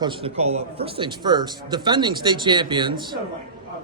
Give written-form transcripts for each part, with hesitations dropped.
Coach Nicola. First things first, defending state champions.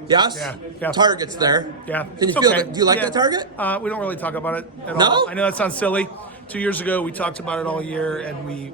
Yes? Yeah. Target's there. Yeah. Can you It's feel okay. that? Do you like that target? We don't really talk about it at No? all. I know that sounds silly. 2 years ago, we talked about it all year, and we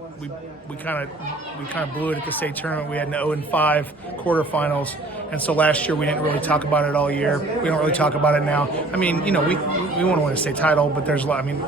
kind of blew it at the state tournament. We had an 0-5 quarterfinals, and so last year we didn't really talk about it all year. We don't really talk about it now. I mean, we want to win a state title, but there's a lot. I mean,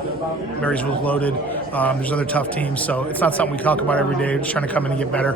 Marysville's loaded. There's other tough teams, so it's not something we talk about every day. We're just trying to come in and get better.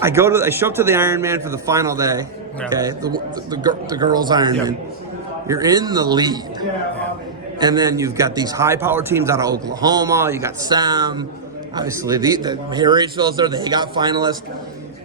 I show up to the Ironman for the final day. Yeah. Okay, the girls Ironman. Yep. You're in the lead. Yeah. And then you've got these high-powered teams out of Oklahoma. You got Sam. Obviously, the Marysville's there. They got finalists.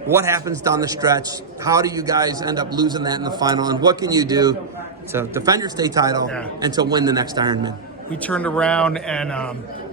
What happens down the stretch? How do you guys end up losing that in the final? And what can you do to defend your state title and to win the next Ironman? We turned around and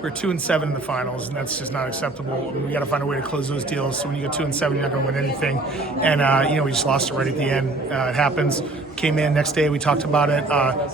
we're 2-7 in the finals, and that's just not acceptable. I mean, we got to find a way to close those deals. So when you go 2-7, you're not going to win anything. And we just lost it right at the end. It happens. Came in next day. We talked about it.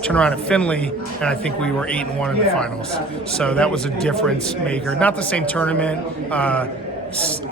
Turned around at Findlay, and I think we were 8-1 in the finals. So that was a difference maker. Not the same tournament.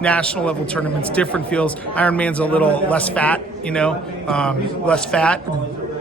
National level tournaments, different feels. Ironman's a little less fat,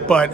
but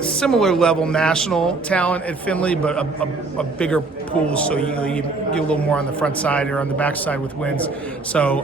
similar level national talent at Findlay, but a bigger pool, so you get a little more on the front side or on the back side with wins. So,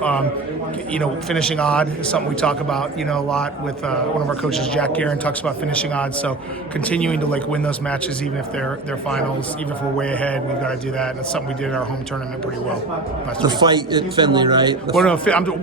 finishing odd is something we talk about, a lot with one of our coaches, Jack Guerin, talks about finishing odd. So continuing to win those matches, even if they're finals, even if we're way ahead, we've got to do that. And it's something we did at our home tournament pretty well last week. Fight at Findlay, right?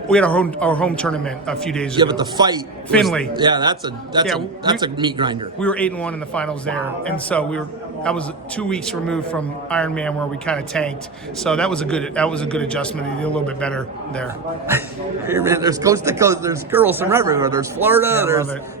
We had our home tournament a few days ago. Yeah, but the fight, Findlay. That's a meat grinder. We were 8-1 in the finals there, and so that was 2 weeks removed from Ironman where we kind of tanked. So that was a good adjustment. He did a little bit better there. Here, man, there's coast to coast. There's girls from everywhere. There's Florida.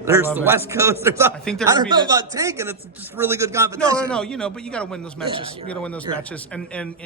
There's the West Coast. I don't know about tanking. It's just really good competition. No. But you got to win those matches. You got to win those matches, and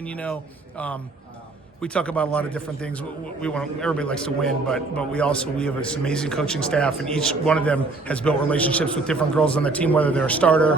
we talk about a lot of different things. Everybody likes to win, but we have this amazing coaching staff, and each one of them has built relationships with different girls on the team, whether they're a starter,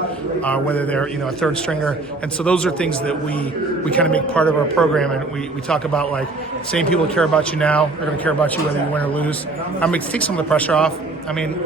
whether they're a third stringer, and so those are things that we kind of make part of our program, and we talk about same people that care about you now are going to care about you whether you win or lose. I mean, take some of the pressure off. I mean,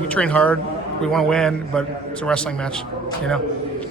we train hard, we want to win, but it's a wrestling match,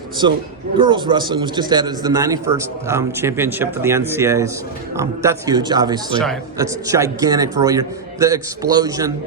So, girls wrestling was just added as the 91st championship for the NCAAs. That's huge, obviously. That's gigantic for all year. The explosion.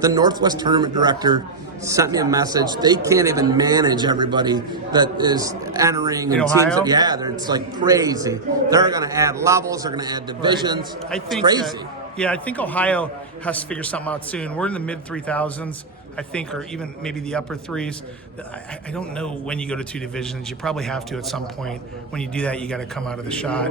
The Northwest tournament director sent me a message. They can't even manage everybody that is entering. In Ohio? It's crazy. They're going to add levels. They're going to add divisions. Right. It's crazy. I think Ohio has to figure something out soon. We're in the mid 3,000s. I think, or even maybe the upper threes. I don't know when you go to two divisions. You probably have to at some point. When you do that, you got to come out of the shot,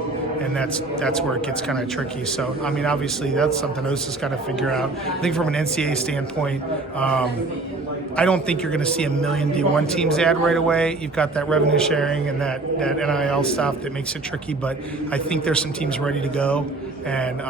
and that's where it gets kind of tricky. So, I mean, obviously, that's something OSA's got to figure out. I think from an NCAA standpoint, I don't think you're going to see a million D1 teams add right away. You've got that revenue sharing and that NIL stuff that makes it tricky, but I think there's some teams ready to go. And,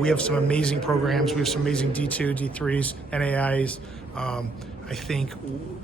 we have some amazing programs. We have some amazing D2, D3s, NAIs. I think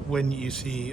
when you see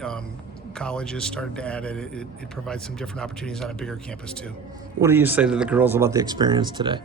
colleges started to add it, it provides some different opportunities on a bigger campus too. What do you say to the girls about the experience today?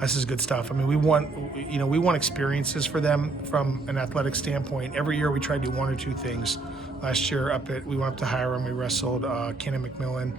This is good stuff. I mean, we want experiences for them from an athletic standpoint. Every year we try to do one or two things. Last year we went up to Hiram. We wrestled Ken McMillan.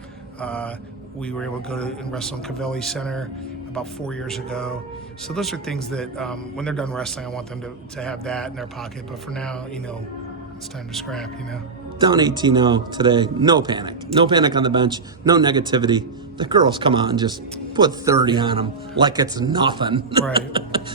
We were able to go and wrestle in Cavelli Center about 4 years ago. So those are things that when they're done wrestling, I want them to have that in their pocket. But for now, it's time to scrap, Down 18-0 today, no panic. No panic on the bench, no negativity. The girls come out and just put 30 on them like it's nothing. Right.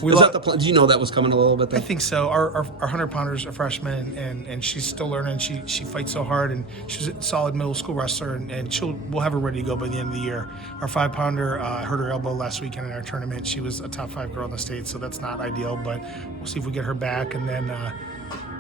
Was that the plan? Do you know that was coming a little bit there? I think so. Our 100-pounder's a freshman, and she's still learning. She fights so hard, and she's a solid middle school wrestler, and we'll have her ready to go by the end of the year. Our 5-pounder hurt her elbow last weekend in our tournament. She was a top 5 girl in the state, so that's not ideal, but we'll see if we get her back. And then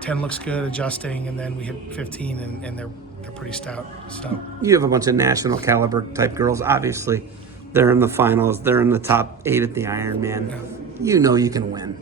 10 looks good, adjusting, and then we hit 15, and they're pretty stout. So you have a bunch of national caliber type girls. Obviously, they're in the finals. They're in the top 8 at the Ironman. Yeah. You know you can win.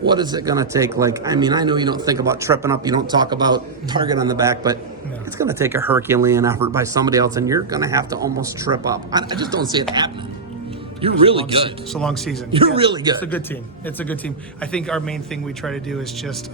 What is it going to take? I know you don't think about tripping up. You don't talk about target on the back, but it's going to take a Herculean effort by somebody else, and you're going to have to almost trip up. I just don't see it happening. You're really good. It's a long season. You're really good. It's a good team. It's a good team. I think our main thing we try to do is just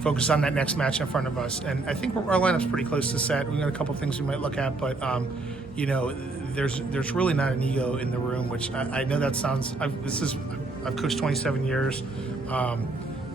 focus on that next match in front of us. And I think our lineup's pretty close to set. We've got a couple things we might look at, but there's really not an ego in the room, which I know that sounds. I've coached 27 years.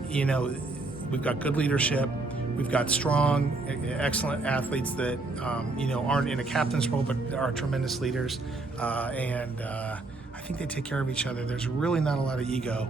We've got good leadership. We've got strong, excellent athletes that aren't in a captain's role but are tremendous leaders, and I think they take care of each other. There's really not a lot of ego.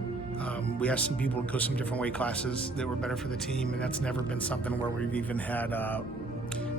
We asked some people to go some different weight classes that were better for the team, and that's never been something where we've even had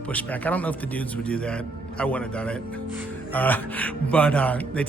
pushback. I don't know if the dudes would do that. I wouldn't have done it, but they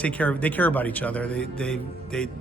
care about each other. They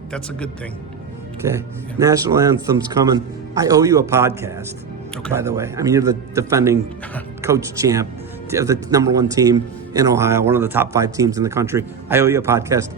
that's a good thing. Okay, yeah. National anthem's coming. I owe you a podcast. Okay. By the way, I mean, you're the defending coach champ of the #1 team in Ohio, one of the top 5 teams in the country. I owe you a podcast.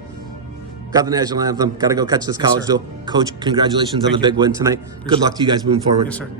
Got the national anthem. Got to go catch this college deal. Coach, congratulations on the big win tonight. Good luck to you guys moving forward. Yes, sir.